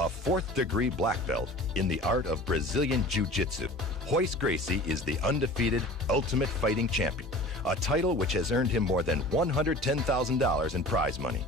A fourth-degree black belt in the art of Brazilian Jiu-Jitsu, Royce Gracie is the undefeated Ultimate Fighting Champion, a title which has earned him more than $110,000 in prize money.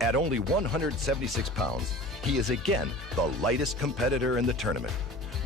At only 176 pounds, he is again the lightest competitor in the tournament.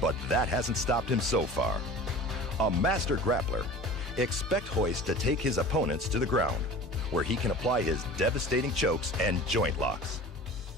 But that hasn't stopped him so far. A master grappler, expect Royce to take his opponents to the ground, where he can apply his devastating chokes and joint locks.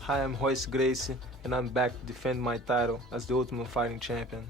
Hi, I'm Royce Gracie, and I'm back to defend my title as the Ultimate Fighting Champion.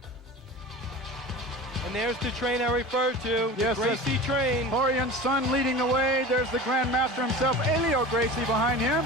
And there's the train I referred to, yes, the Gracie train. Horian's son leading the way. There's the Grandmaster himself, Elio Gracie, behind him.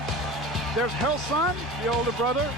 There's Helson, the older brother.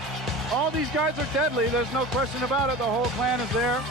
All these guys are deadly. There's no question about it. The whole clan is there.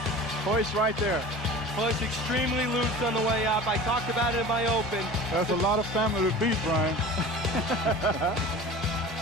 Royce right there. Royce extremely loose on the way up. I talked about it in my open. That's a lot of family to beat, Brian.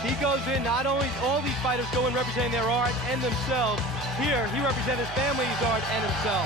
He goes in, not only all these fighters go in representing their art and themselves. Here, he represents his family's art and himself.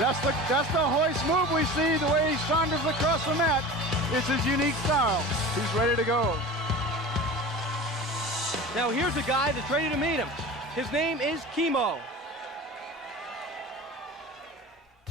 That's the Royce move we see, the way he saunters across the mat. It's his unique style. He's ready to go. Now here's a guy that's ready to meet him. His name is Chemo.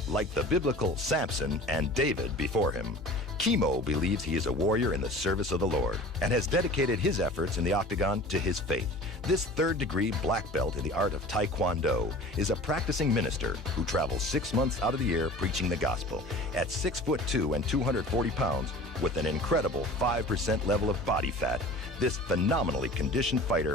Like the biblical Samson and David before him, Chemo believes he is a warrior in the service of the Lord and has dedicated his efforts in the octagon to his faith. This third-degree black belt in the art of Taekwondo is a practicing minister who travels 6 months out of the year preaching the gospel. At 6'2" and 240 pounds, with an incredible 5% level of body fat, this phenomenally conditioned fighter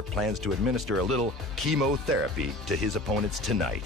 plans to administer a little chemotherapy to his opponents tonight.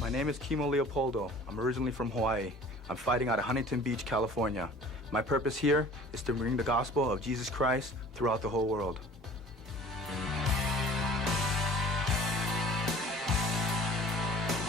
My name is Chemo Leopoldo. I'm originally from Hawaii. I'm fighting out of Huntington Beach, California. My purpose here is to bring the gospel of Jesus Christ throughout the whole world.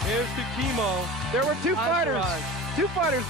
Here's the Chemo. There were two fighters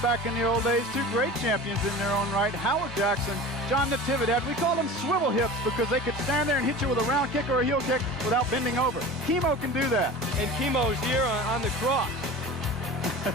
back in the old days, two great champions in their own right, Howard Jackson, John Natividad. We call them swivel hips because they could stand there and hit you with a round kick or a heel kick without bending over. Chemo can do that. And Chemo's here on the cross.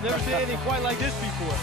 Never seen anything quite like this before.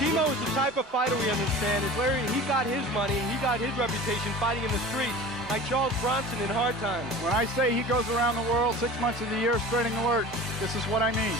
Chemo is the type of fighter we understand. Is where he got his money, he got his reputation fighting in the streets, like Charles Bronson in hard times. When I say he goes around the world 6 months of the year spreading the word, this is what I mean.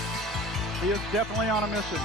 He is definitely on a mission.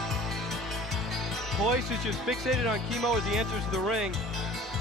Royce is just fixated on Chemo as he enters the ring.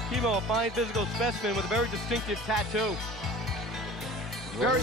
Chemo, a fine physical specimen with a very distinctive tattoo. Very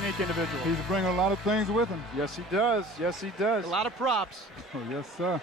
unique individual. He's bringing a lot of things with him. Yes, he does. Yes, he does. A lot of props. Oh, yes, sir.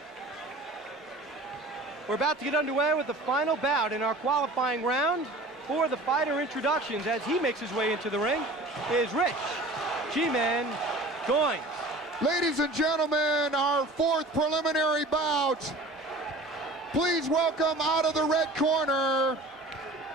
We're about to get underway with the final bout in our qualifying round. For the fighter introductions, as he makes his way into the ring, is Rich G-Man Goins. Ladies and gentlemen, our fourth preliminary bout. Please welcome out of the red corner,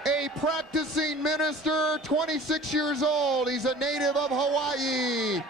a practicing minister, 26 years old. He's a native of Hawaii,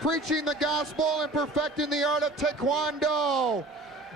preaching the gospel and perfecting the art of Taekwondo.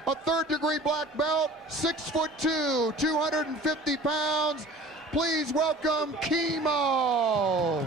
A third-degree black belt, 6'2", 250 pounds. Please welcome Chemo.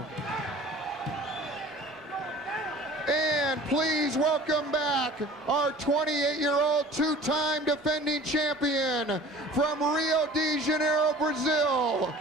And please welcome back our 28-year-old two-time defending champion from Rio de Janeiro, Brazil.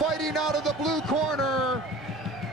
Fighting out of the blue corner,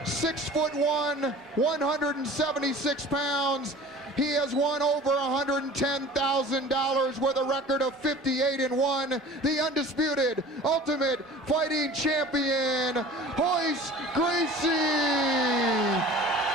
6'1", 176 pounds. He has won over $110,000 with a record of 58-1. The undisputed Ultimate Fighting Champion, Royce Gracie.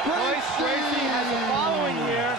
Royce Gracie has a following here.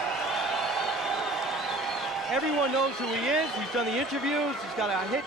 Everyone knows who he is. He's done the interviews. He's got a hit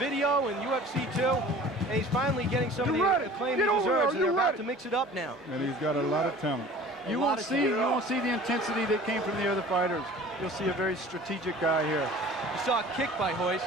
video in UFC 2. And he's finally getting some of the acclaim he deserves. And they're about to mix it up now. And he's got a lot of talent. You won't see the intensity that came from the other fighters. You'll see a very strategic guy here. You saw a kick by Royce.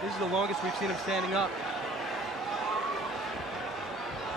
This is the longest we've seen him standing up.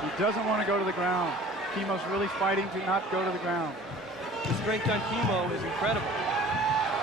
He doesn't want to go to the ground. Chemo's really fighting to not go to the ground. The strength on Chemo is incredible.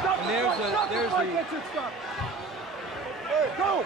And there's the go!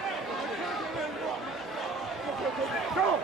Go!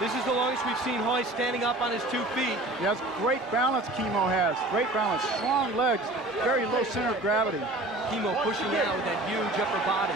This is the longest we've seen Royce standing up on his 2 feet. He has great balance, Chemo has. Great balance, strong legs, very low center of gravity. Chemo pushing out with that huge upper body.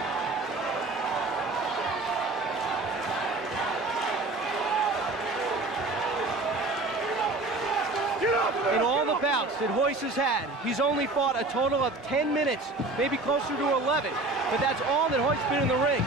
In all the bouts that Royce has had, he's only fought a total of 10 minutes, maybe closer to 11, but that's all that Royce's been in the ring.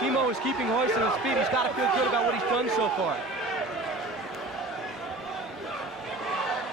Chemo is keeping Royce on his feet. He's got to feel good about what he's done so far.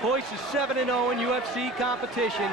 Royce is 7-0 in UFC competition.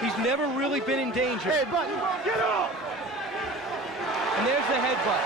He's never really been in danger. Hey, buddy, get up! And there's the headbutt.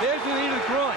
There's the knee to the groin.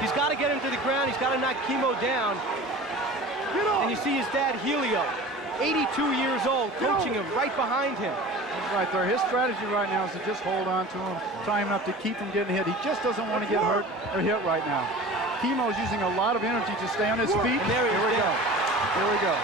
He's got to get him to the ground. He's got to knock Chemo down. And you see his dad, Helio, 82 years old, coaching him right behind him. That's right there. His strategy right now is to just hold on to him, try enough to keep him getting hit. He just doesn't want to get hurt or hit right now. Chemo's using a lot of energy to stay on his feet. And there he is. Here we go. Here we go.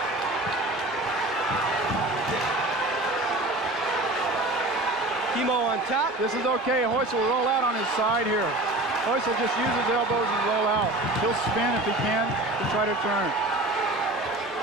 Chemo on top. This is okay. Royce will roll out on his side here. Royce will just use his elbows and roll out. He'll spin if he can to try to turn.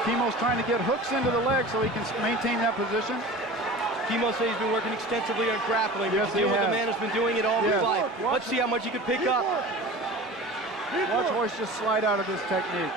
Chemo's trying to get hooks into the leg so he can maintain that position. Chemo says he's been working extensively on grappling. Yes, he deal with has. the man who's been doing it all his Yes. life. Let's see how much he can pick up. Watch Royce just slide out of this technique.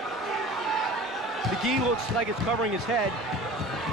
The gi looks like it's covering his head.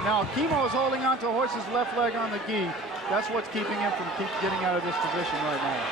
Now, Chemo is holding on to Royce's left leg on the gi. That's what's keeping him from getting out of this position right now.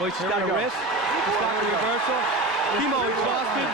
Royce has Here got we a go. wrist. He's got the reversal. Chemo exhausted.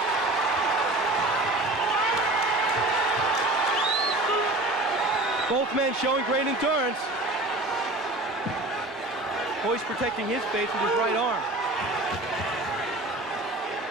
Both men showing great endurance. Royce protecting his face with his right arm.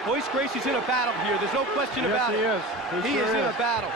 Royce Gracie's in a battle here. There's no question about it. Yes, he is. He is in a battle.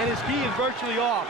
And his gi is virtually off.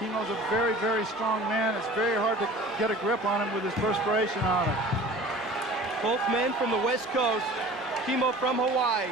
Chemo's a very, very strong man. It's very hard to get a grip on him with his perspiration on him. Both men from the West Coast. Chemo from Hawaii.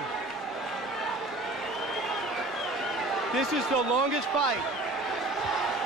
This is the longest fight.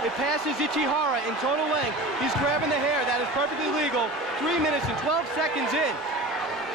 It passes Ichihara in total length. He's grabbing the hair. That is perfectly legal. 3 minutes and 12 seconds in.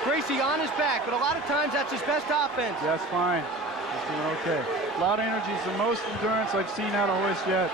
Gracie on his back, but a lot of times that's his best offense. That's fine. He's doing okay. A lot of energy. It's the most endurance I've seen out of Royce yet.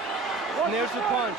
And there's the punch.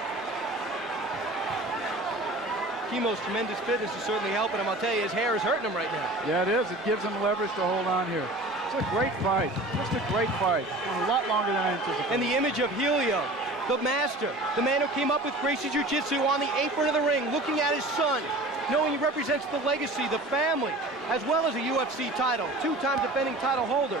Chemo's tremendous fitness is certainly helping him. I'll tell you, his hair is hurting him right now. Yeah, it is. It gives him leverage to hold on here. It's a great fight. Just a great fight. A lot longer than I anticipated. And the image of Helio, the master, the man who came up with Gracie Jiu-Jitsu on the apron of the ring, looking at his son, knowing he represents the legacy, the family, as well as a UFC title, 2-time defending title holder.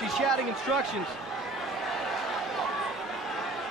She's shouting instructions.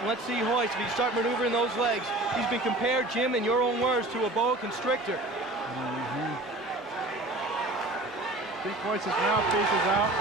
Let's see Royce, if he start maneuvering those legs. He's been compared, Jim, in your own words, to a boa constrictor. I think Royce's mouthpiece is out.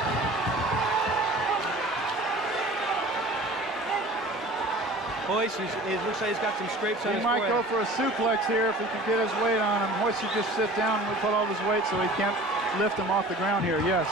Royce looks like he's got some scrapes on He his might forehead. go for a suplex here if he can get his weight on him. Royce should just sit down and put all his weight so he can't lift him off the ground here. Yes.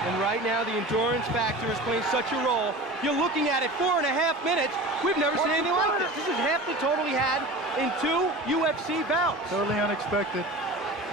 And right now, the endurance factor is playing such a role. You're looking at it, 4.5 minutes. We've never seen anything like this. This is half the total he had in 2 UFC bouts. Totally unexpected.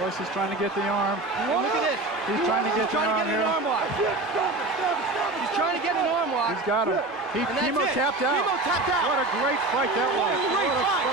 Royce is trying to get the arm. And look at this. He's trying to get the arm an here. arm lock. He's trying to get an arm lock. He's got him. And that's Chemo it. tapped out. Chemo tapped out. What a great fight that was. What a great fight.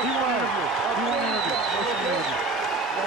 He won an interview. He won an interview.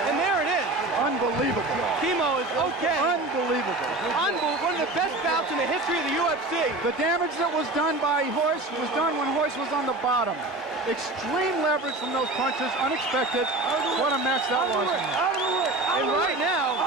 And there it is. Unbelievable. Chemo is okay. Unbelievable. One of the best bouts in the history of the UFC. The damage that was done by Royce was done when Royce was on the bottom. Extreme leverage from those punches, unexpected. What a match that was. And right now,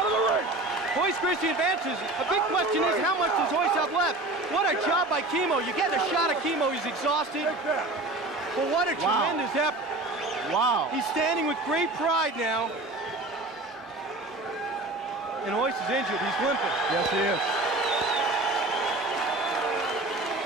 Royce Gracie advances. A big question is, how much does Royce have left? What a job by Chemo. You're getting a shot of Chemo. He's exhausted. But what a tremendous effort. Wow. He's standing with great pride now. And Royce is injured. He's limping. Yes, he is.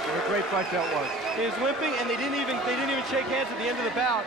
What a great fight that was. He is limping, and they didn't even shake hands at the end of the bout.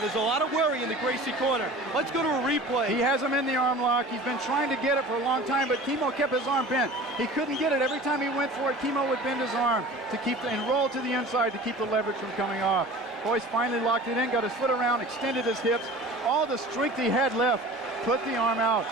There's a lot of worry in the Gracie corner. Let's go to a replay. He has him in the arm lock. He's been trying to get it for a long time, but Kimo kept his arm bent. He couldn't get it. Every time he went for it, Kimo would bend his arm to keep and roll to the inside to keep the leverage from coming off. Royce finally locked it in, got his foot around, extended his hips. All the strength he had left, put the arm out.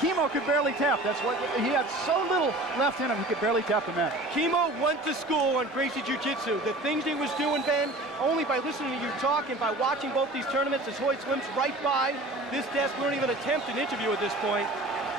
Kimo could barely tap. That's what he had, so little left in him, he could barely tap the mat. Kimo went to school on Gracie Jiu-Jitsu. The things he was doing, Ben, only by listening to you talk and by watching both these tournaments as Royce limps right by this desk. We don't even attempt an interview at this point.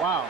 Wow.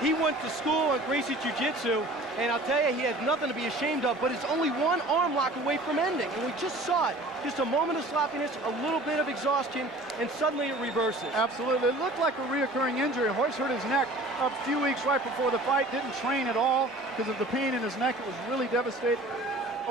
He went to school on Gracie Jiu-Jitsu, and I'll tell you, he has nothing to be ashamed of, but it's only one arm lock away from ending. And we just saw it. Just a moment of sloppiness, a little bit of exhaustion, and suddenly it reverses. Absolutely. It looked like a reoccurring injury. Royce hurt his neck a few weeks right before the fight. Didn't train at all because of the pain in his neck. It was really devastating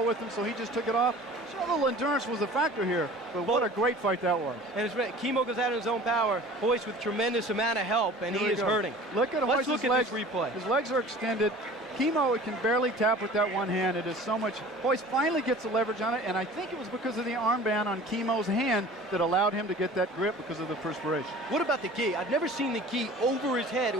with him, so he just took it off. So a little endurance was a factor here, but what a great fight that was. And Kimo goes out of his own power. Royce with tremendous amount of help, and he is hurting. Look at Let's look Royce's at legs. this replay. His legs are extended. Kimo can barely tap with that one hand. It is so much. Royce finally gets the leverage on it, and I think it was because of the armband on Kimo's hand that allowed him to get that grip because of the perspiration. What about the gi? I've never seen the gi over his head. It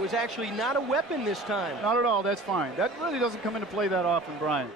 was actually not a weapon this time. Not at all. That's fine. That really doesn't come into play that often, Brian.